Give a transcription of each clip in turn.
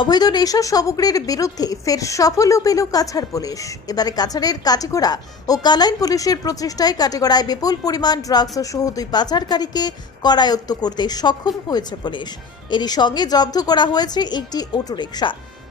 অবৈধ নেশা সামগ্রীর বিরুদ্ধে ফের সাফল্য পেল কাছাড় পুলিশ। এবারে কাছাড়ের কাটিগড়া ও কালাইন পুলিশের প্রচেষ্টায় কাটিগড়ায় বিপুল পরিমাণ ড্রাগস সহ 2 পাচারকারীকে করায়ত্ত করতে সক্ষম হয়েছে পুলিশ। এরই সঙ্গে জব্দ করা হয়েছে একটি অটোরিকশা।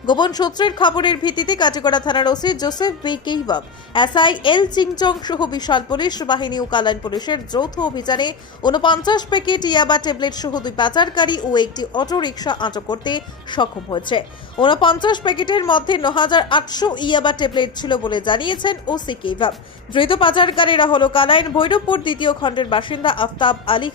গোপন সূত্রের খবরের ভিত্তিতে কাটিগড়া থানার ওসি জোসেফ বি কেইবাব, এসআই এল চিংচং সহ বিশাল পুলিশ বাহিনী ও কালাইন পুলিশের যৌথ অভিযানে 49 প্যাকেট ইয়াবা ট্যাবলেট সহ 2 পাচারকারী ও একটি অটোরিকশা আটক করতে সক্ষম হয়েছে। 49 প্যাকেটের মধ্যে 9800 ইয়াবা ট্যাবলেট ছিল বলে জানিয়েছেন ওসি কেইবাব। ধৃত পাচারকারীরা হলো কালাইন ভৈরবপুর দ্বিতীয় খণ্ডের বাসিন্দা আফতাব আলী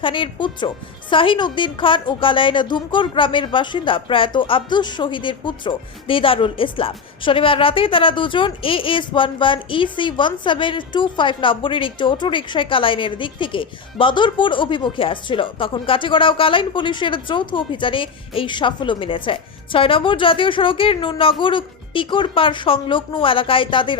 খানের পুত্র শাহিন উদ্দিন খান ও কালাইন ধুমকর গ্রামের বাসিন্দা প্রয়াত আব্দুস শহীদের পুত্র দিদারুল ইসলাম। শনিবার রাতে তারা দুজন AS11 EC 1725 নম্বরের একটি অটোরিকশায় কালাইনের দিক থেকে বদরপুর অভিমুখে আসছিল। তখন কাটিগড়া ও কালাইন পুলিশের যৌথ অভিযানে এই সাফল্য মিলেছে। 6 নম্বর জাতীয় সড়কের নুরনগর টিকরপাড় সংলগ্ন এলাকায় তাদের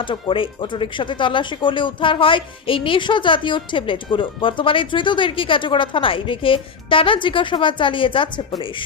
আটক করে অটোরিকশাতে তল্লাশি করলে উদ্ধার হয় এই নেশা জাতীয় ট্যাবলেটগুলো। বর্তমানে ধৃতদেরকে কাটিগড়া থানায় রেখে টানা জিজ্ঞাসাবাদ চালিয়ে যাচ্ছে পুলিশ।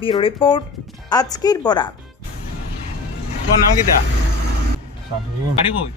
ব্যুরো রিপোর্ট, আজকের বরাক। তোমার নাম কি? বাড়ি কই?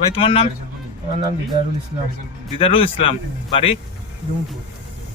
ভাই তোমার নাম? আমার নাম দিদারুল ইসলাম। দিদারুল ইসলাম, বাড়ি?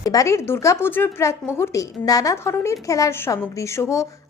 এবারের দুর্গাপুজোর প্রাক মুহূর্তে নানা ধরনের খেলার সামগ্রী সহ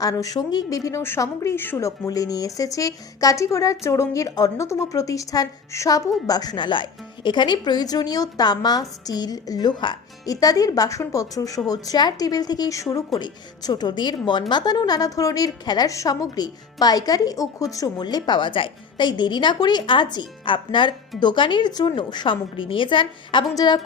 আনুষঙ্গিক বিভিন্ন সামগ্রী সুলভ মূল্যে নিয়ে এসেছে কাটিগড়ার চৌরঙ্গীর অন্যতম প্রতিষ্ঠান সাবু বাসনালয়। এখানে প্রয়োজনীয় তামা, স্টিল, লোহা ইত্যাদির বাসনপত্র সহ চেয়ার টেবিল থেকে শুরু করে ছোটদের মন মাতানো নানা ধরনের খেলার সামগ্রী পাইকারি ও খুচরো মূল্যে পাওয়া যায়। তাই দেরি না করে আজই আপনার দোকানের জন্য সামগ্রী নিয়ে যান এবং যারা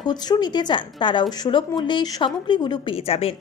খুচরো নিতে চান তারাও সুলভ মূল্যে সামগ্রীগুলো পেয়ে যাবেন।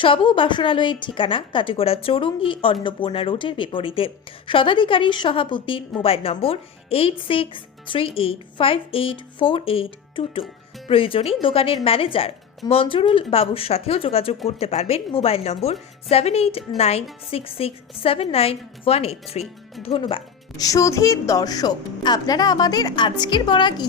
সাবু বাসনালয়ের ঠিকানা কাটিগড়া চৌরঙ্গী অন্নপূর্ণা রোডের বিপরীতে। শতাধিকারী সভাপতি, মোবাইল নম্বর 8638584822। প্রয়োজনে দোকানের ম্যানেজার মঞ্জুরুল বাবুর সাথেও যোগাযোগ করতে পারবেন। মোবাইল নম্বর 7896679183। ধন্যবাদ। সুধী দর্শক, আপনারা আমাদের আজকের বরাক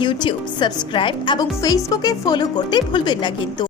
ইউটিউব সাবস্ক্রাইব এবং ফেসবুকে ফলো করতে ভুলবেন না কিন্তু।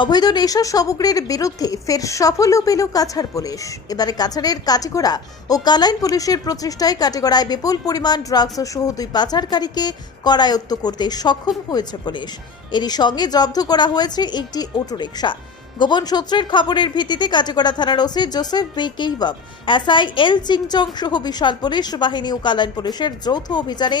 অবৈধ নেশা সামগ্রীর বিরুদ্ধে ফের সাফল্য পেল কাছাড় পুলিশ। এবারে কাছাড়ের কাটিগড়া ও কালাইন পুলিশের প্রচেষ্টায় কাটিগড়ায় বিপুল পরিমাণ ড্রাগস সহ 2 পাচারকারীকে করায়ত্ত করতে সক্ষম হয়েছে পুলিশ। এরই সঙ্গে জব্দ করা হয়েছে একটি অটোরিকশা। গোপন সূত্রের খবরের ভিত্তিতে কাটিগড়া থানার ওসি জোসেফ বি কেইবাব, এসআই এল চিংচং সহ বিশাল পুলিশ বাহিনী ও কালাইন পুলিশের যৌথ অভিযানে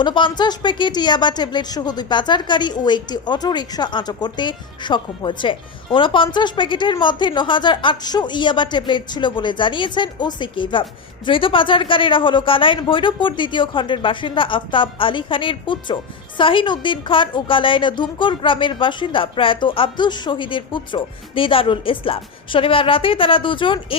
49 প্যাকেট ইয়াবা ট্যাবলেট সহ 2 পাচারকারী ও একটি অটোরিকশা আটক করতে সক্ষম হয়েছে। 49 প্যাকেটের মধ্যে 9800 ইয়াবা ট্যাবলেট ছিল বলে জানিয়েছেন ওসি কেইবাব। ধৃত পাচারকারীরা হলো কালাইন ভৈরবপুর দ্বিতীয় খণ্ডের বাসিন্দা আফতাব আলী খানের পুত্র শাহিন উদ্দিন খান ও কালাইন ধুমকর গ্রামের বাসিন্দা প্রয়াত আব্দুস শহীদের পুত্র দিদারুল ইসলাম। শনিবার রাতে তারা দুজন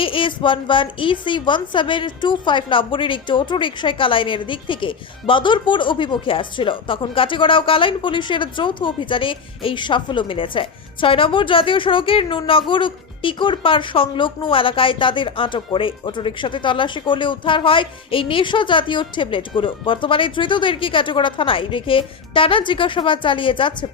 AS11 EC 1725 নম্বরের একটি অটোরিকশায় কালাইনের দিক থেকে বদরপুর অভিমুখে আসছিল। তখন কাটিগড়া ও কালাইন পুলিশের যৌথ অভিযানে এই সাফল্য মিলেছে। 6 নম্বর জাতীয় সড়কের নুরনগর টিকরপাড় সংলগ্ন এলাকায় তাদের আটক করে অটোরিকশাতে তল্লাশি করলে উদ্ধার হয় এই নেশা জাতীয় ট্যাবলেটগুলো। বর্তমানে ধৃতদেরকে কাটিগড়া থানায় রেখে টানা জিজ্ঞাসাবাদ চালিয়ে যাচ্ছে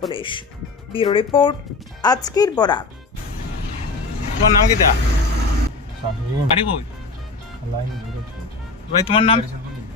পুলিশ। ব্যুরো রিপোর্ট, আজকের বরাক। তোমার নাম কি? বাড়ি কই? ভাই তোমার নাম?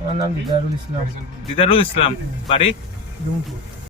আমার নাম দিদারুল ইসলাম। দিদারুল ইসলাম, বাড়ি?